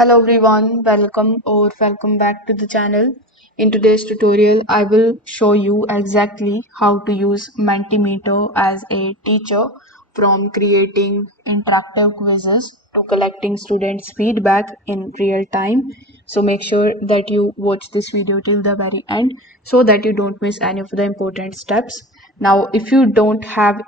Hello everyone, welcome back to the channel. In today's tutorial, I will show you exactly how to use Mentimeter as a teacher, from creating interactive quizzes to collecting students' feedback in real time. So make sure that you watch this video till the very end so that you don't miss any of the important steps. Now, if you don't have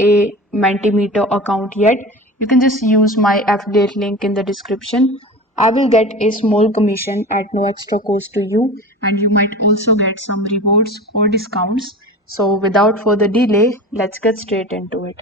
a Mentimeter account yet, you can just use my affiliate link in the description. I will get a small commission at no extra cost to you, and you might also get some rewards or discounts. So, without further delay, let's get straight into it.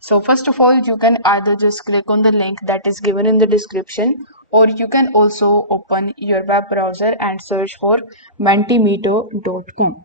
So, first of all, you can either just click on the link that is given in the description, or you can also open your web browser and search for mentimeter.com.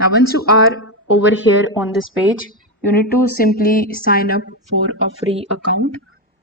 Now, once you are over here on this page, you need to simply sign up for a free account.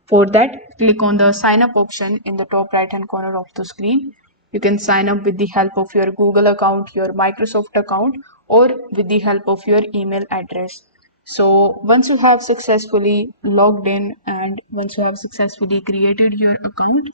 For that, click on the sign up option in the top right hand corner of the screen. You can sign up with the help of your Google account, your Microsoft account, or with the help of your email address. So once you have successfully logged in and once you have successfully created your account,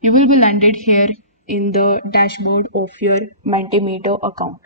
you will be landed here in the dashboard of your Mentimeter account.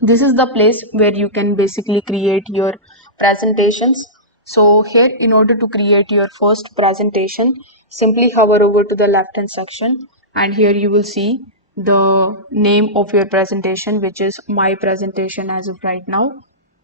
This is the place where you can basically create your presentations. So here, in order to create your first presentation, simply hover over to the left hand section, and here you will see the name of your presentation, which is my presentation as of right now.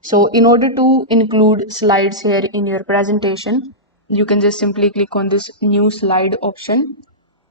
So in order to include slides here in your presentation, you can just simply click on this new slide option.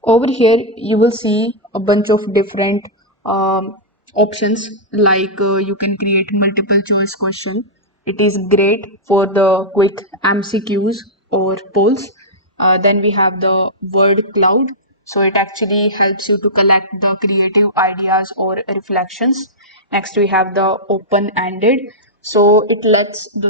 Over here you will see a bunch of different options, like you can create multiple choice question. It is great for the quick MCQs or polls. Then we have the word cloud, so it actually helps you to collect the creative ideas or reflections. Next we have the open ended, so it lets the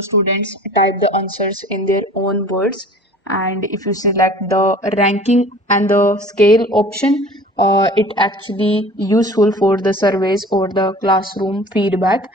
students type the answers in their own words. And if you select the ranking and the scale option, it actually useful for the surveys or the classroom feedback.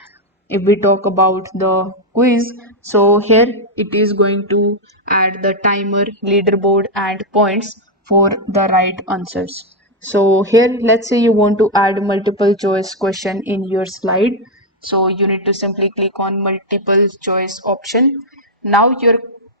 If we talk about the quiz, so here it is going to add the timer, leaderboard and points for the right answers. So here, let's say you want to add multiple choice question in your slide, so you need to simply click on multiple choice option. Now your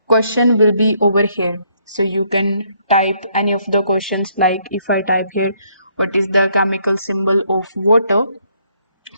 question will be over here, so you can type any of the questions. Like if I type here, what is the chemical symbol of water?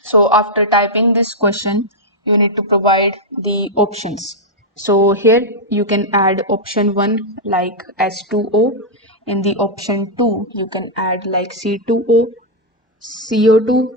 So after typing this question, you need to provide the options. So here you can add option 1 like S2O. In the option 2, you can add like C2O, CO2,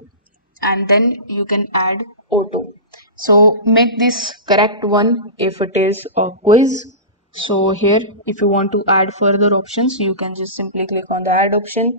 and then you can add O2. So make this correct one if it is a quiz. So here, if you want to add further options, you can just simply click on the add option.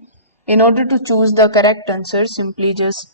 In order to choose the correct answer, simply just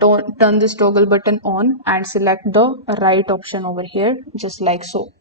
turn this toggle button on and select the right option over here, just like so.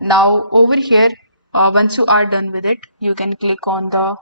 Now over here, once you are done with it, you can click on the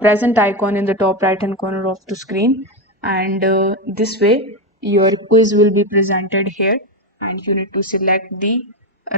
present icon in the top right hand corner of the screen, and this way your quiz will be presented here, and you need to select the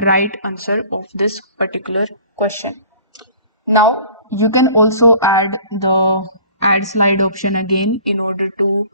right answer of this particular question. Now you can also add the add slide option again in order to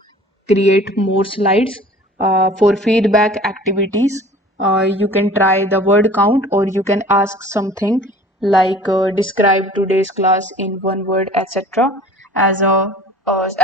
create more slides. For feedback activities, you can try the word count, or you can ask something like describe today's class in one word, etc. As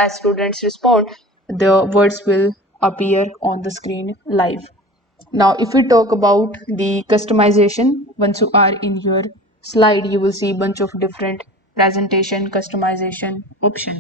students respond, the words will appear on the screen live. Now, if we talk about the customization, once you are in your slide, you will see a bunch of different presentation customization option.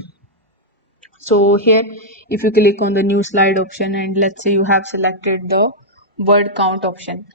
So here, if you click on the new slide option, and let's say you have selected the word count option,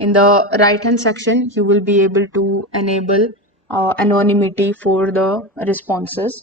in the right hand section, you will be able to enable anonymity for the responses.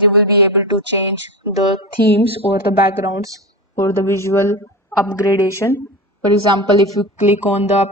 You will be able to change the themes or the backgrounds for the visual upgradation. For example, if you click on the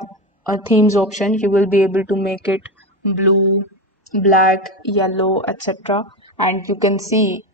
themes option, you will be able to make it blue, black, yellow, etc. And you can see,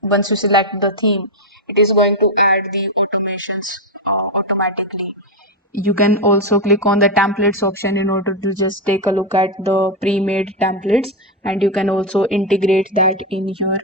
once you select the theme, it is going to add the automations automatically. You can also click on the templates option in order to just take a look at the pre-made templates, and you can also integrate that in your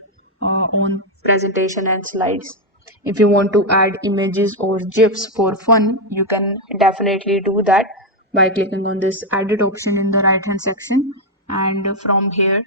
own presentation and slides. If you want to add images or GIFs for fun, you can definitely do that by clicking on this edit option in the right hand section, and from here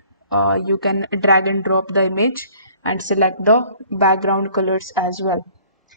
you can drag and drop the image and select the background colors as well.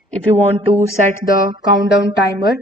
If you want to set the countdown timer,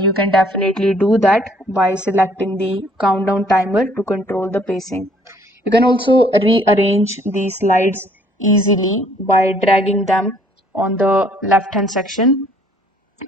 you can definitely do that by selecting the countdown timer to control the pacing. You can also rearrange these slides easily by dragging them on the left hand section,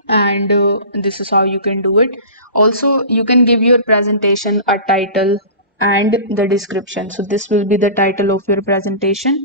and this is how you can do it. Also, you can give your presentation a title and the description. So this will be the title of your presentation,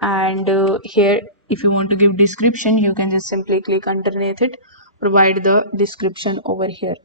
and here if you want to give description, you can just simply click underneath it, provide the description over here.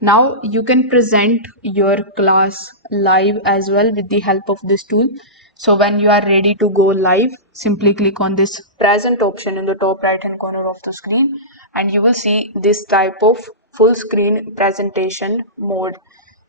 Now you can present your class live as well with the help of this tool. So when you are ready to go live, simply click on this present option in the top right hand corner of the screen, and you will see this type of full screen presentation mode.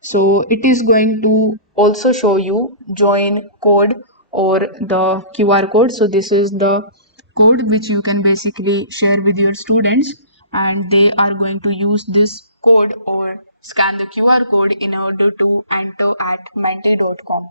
So it is going to also show you join code or the QR code. So this is the code which you can basically share with your students, and they are going to use this code or scan the QR code in order to enter at menti.com.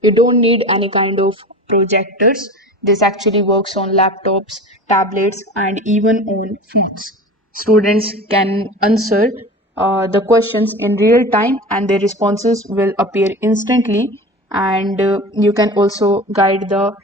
You don't need any kind of projectors. This actually works on laptops, tablets, and even on phones. Students can answer the questions in real time, and their responses will appear instantly, and you can also guide the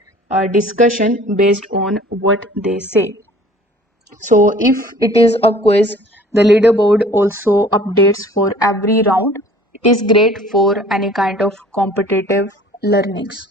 discussion based on what they say. So if it is a quiz, the leaderboard also updates for every round. It is great for any kind of competitive learnings.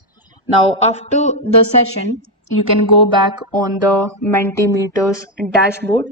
Now after the session, you can go back on the Mentimeter's dashboard.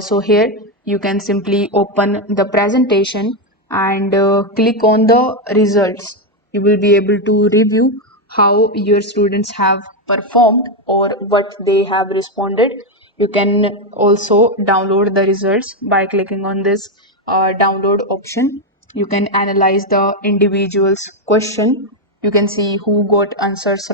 So here you can simply open the presentation and click on the results. You will be able to review how your students have performed or what they have responded. You can also download the results by clicking on this download option. You can analyze the individual's question. You can see who got answers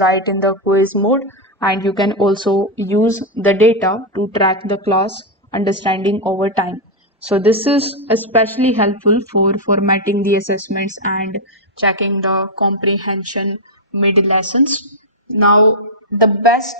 right in the quiz mode, and you can also use the data to track the class understanding over time. So this is especially helpful for formatting the assessments and checking the comprehension mid lessons. Now, the best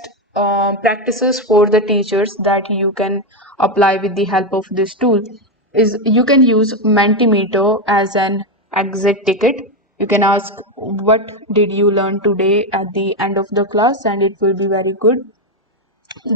practices for the teachers that you can apply with the help of this tool is you can use Mentimeter as an exit ticket. You can ask, what did you learn today at the end of the class, and it will be very good.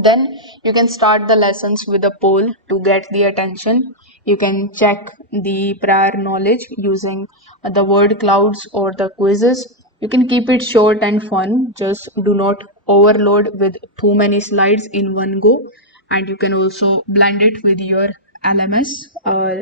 Then you can start the lessons with a poll to get the attention. You can check the prior knowledge using the word clouds or the quizzes. You can keep it short and fun, just do not overload with too many slides in one go. And you can also blend it with your LMS.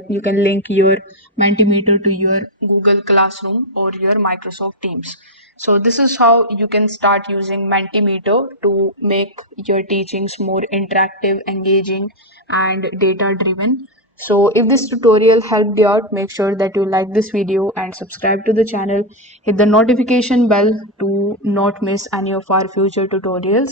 You can link your Mentimeter to your Google Classroom or your Microsoft Teams. So this is how you can start using Mentimeter to make your teachings more interactive, engaging, and data driven. So if this tutorial helped you out, make sure that you like this video and subscribe to the channel. Hit the notification bell to not miss any of our future tutorials.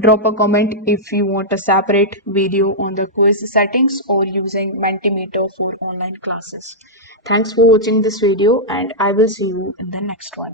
Drop a comment if you want a separate video on the quiz settings or using Mentimeter for online classes. Thanks for watching this video, and I will see you in the next one.